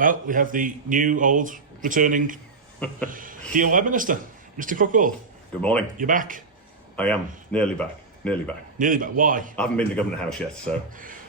Well, we have the new, old, returning DIY Minister, Mr. Crookall. Good morning. You're back. I am nearly back. Nearly back. Nearly back. Why? I haven't been to Government House yet, so.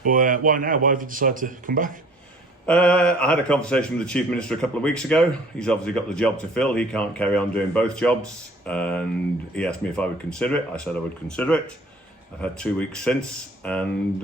Well, why now? Why have you decided to come back? I had a conversation with the Chief Minister a couple of weeks ago. He's obviously got the job to fill. He can't carry on doing both jobs, and he asked me if I would consider it. I said I would consider it. I've had 2 weeks since, and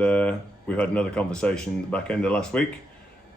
we've had another conversation at the back end of last week,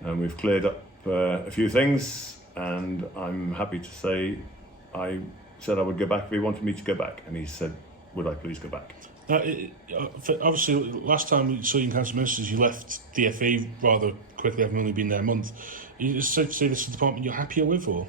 and we've cleared up a few things, and I'm happy to say I said I would go back if he wanted me to go back, and he said, would I please go back? Obviously, last time we saw you in Council of Ministers, you left DFE rather quickly, having only been there a month. You say this is the department you're happier with, or?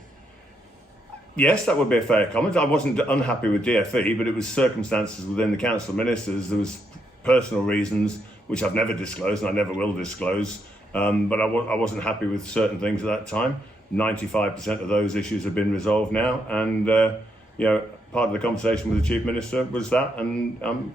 Yes, that would be a fair comment. I wasn't unhappy with DFE, but it was circumstances within the Council of Ministers. There was personal reasons, which I've never disclosed and I never will disclose, but I wasn't happy with certain things at that time. 95% of those issues have been resolved now, and part of the conversation with the Chief Minister was that, and I'm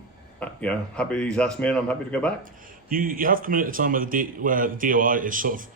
happy he's asked me, and I'm happy to go back. You have come in at a time where the DOI is sort of,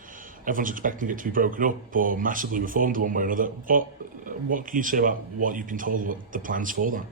everyone's expecting it to be broken up or massively reformed one way or another. What can you say about what you've been told, what the plans for that?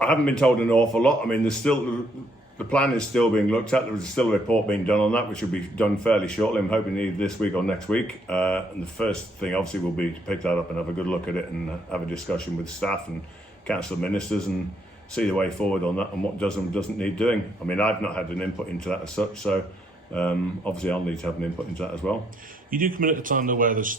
I haven't been told an awful lot. I mean, the plan is still being looked at. There's still a report being done on that, which will be done fairly shortly. I'm hoping either this week or next week. And the first thing, obviously, will be to pick that up and have a good look at it and have a discussion with staff and Council of Ministers and see the way forward on that and what does and doesn't need doing. I mean, I've not had an input into that as such, so obviously I'll need to have an input into that as well. You do come in at a time, though, where there's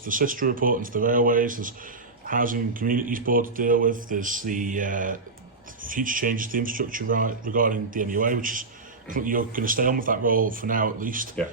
the sister report into the railways, there's Housing and Communities Board to deal with, there's the future changes to the infrastructure regarding the MUA, which is, I think you're going to stay on with that role for now at least. Yeah.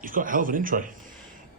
You've got a hell of an in tray.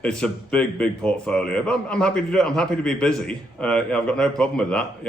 It's a big portfolio, but I'm happy to do it. I'm happy to be busy. I've got no problem with that.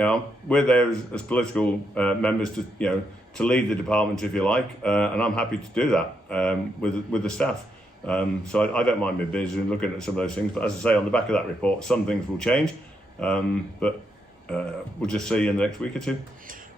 We're there as political members to lead the department, if you like, and I'm happy to do that with the staff. So I don't mind being busy and looking at some of those things. But as I say, on the back of that report, some things will change, but we'll just see in the next week or two.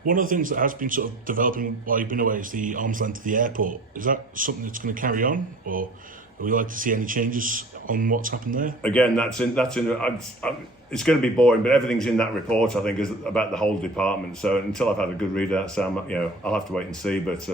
One of the things that has been sort of developing while you've been away is the arm's length of the airport. Is that something that's going to carry on, or would we like to see any changes on what's happened there? Again, it's going to be boring, but everything's in that report, I think, is about the whole department. So until I've had a good read of that, Sam, I'll have to wait and see. But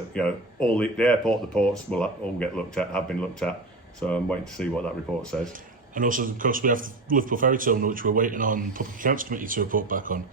all the airport, the ports will all get looked at, have been looked at. So I'm waiting to see what that report says. And also, of course, we have the Liverpool Ferry Terminal, which we're waiting on Public Accounts Committee to report back on.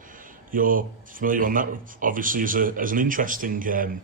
You're familiar on that, obviously, as an interesting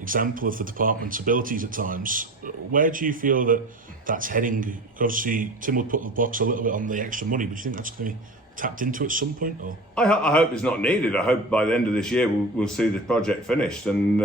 example of the department's abilities at times. Where do you feel that that's heading? Obviously, Tim would put the blocks a little bit on the extra money, but do you think that's going to be tapped into at some point? Or I hope it's not needed. I hope by the end of this year we'll see the project finished, and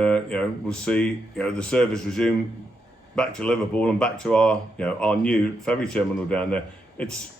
we'll see the service resume back to Liverpool and back to our new ferry terminal down there. It's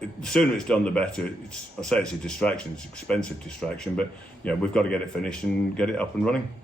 the sooner it's done, the better. I say it's a distraction. It's an expensive distraction, but we've got to get it finished and get it up and running.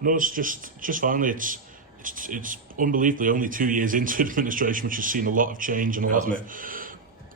No, it's just finally, it's unbelievably only 2 years into administration, which has seen a lot of change and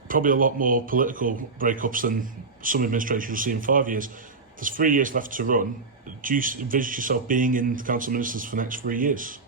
probably a lot more political breakups than some administrations will see in 5 years. There's 3 years left to run. Do you envisage yourself being in the Council of Ministers for the next 3 years?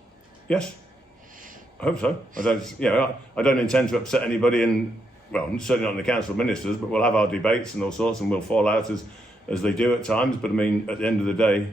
Yes, I hope so. I don't intend to upset anybody, and well, certainly not in the Council of Ministers, but we'll have our debates and all sorts, and we'll fall out as they do at times. But I mean, at the end of the day,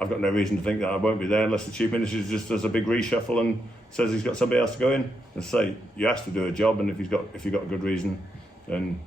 I've got no reason to think that I won't be there unless the Chief Minister just does a big reshuffle and says he's got somebody else to go in. And say you have to do a job, and if you've got a good reason, then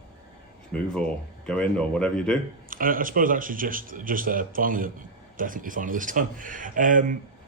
move or go in or whatever you do. I suppose actually just finally, definitely finally this time.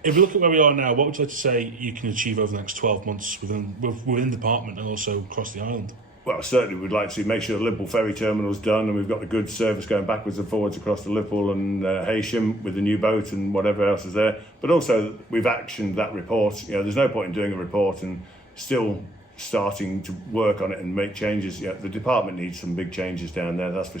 If we look at where we are now, what would you like to say you can achieve over the next 12 months within the department and also across the island? Well, certainly we'd like to make sure the Liverpool Ferry Terminal's done, and we've got a good service going backwards and forwards across to Liverpool and Heysham with the new boat and whatever else is there. But also we've actioned that report. There's no point in doing a report and still starting to work on it and make changes. The department needs some big changes down there, that's for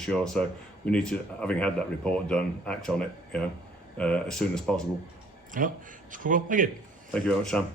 sure. So we need to, having had that report done, act on it as soon as possible. Yeah, it's cool. Thank you. Thank you very much, Sam.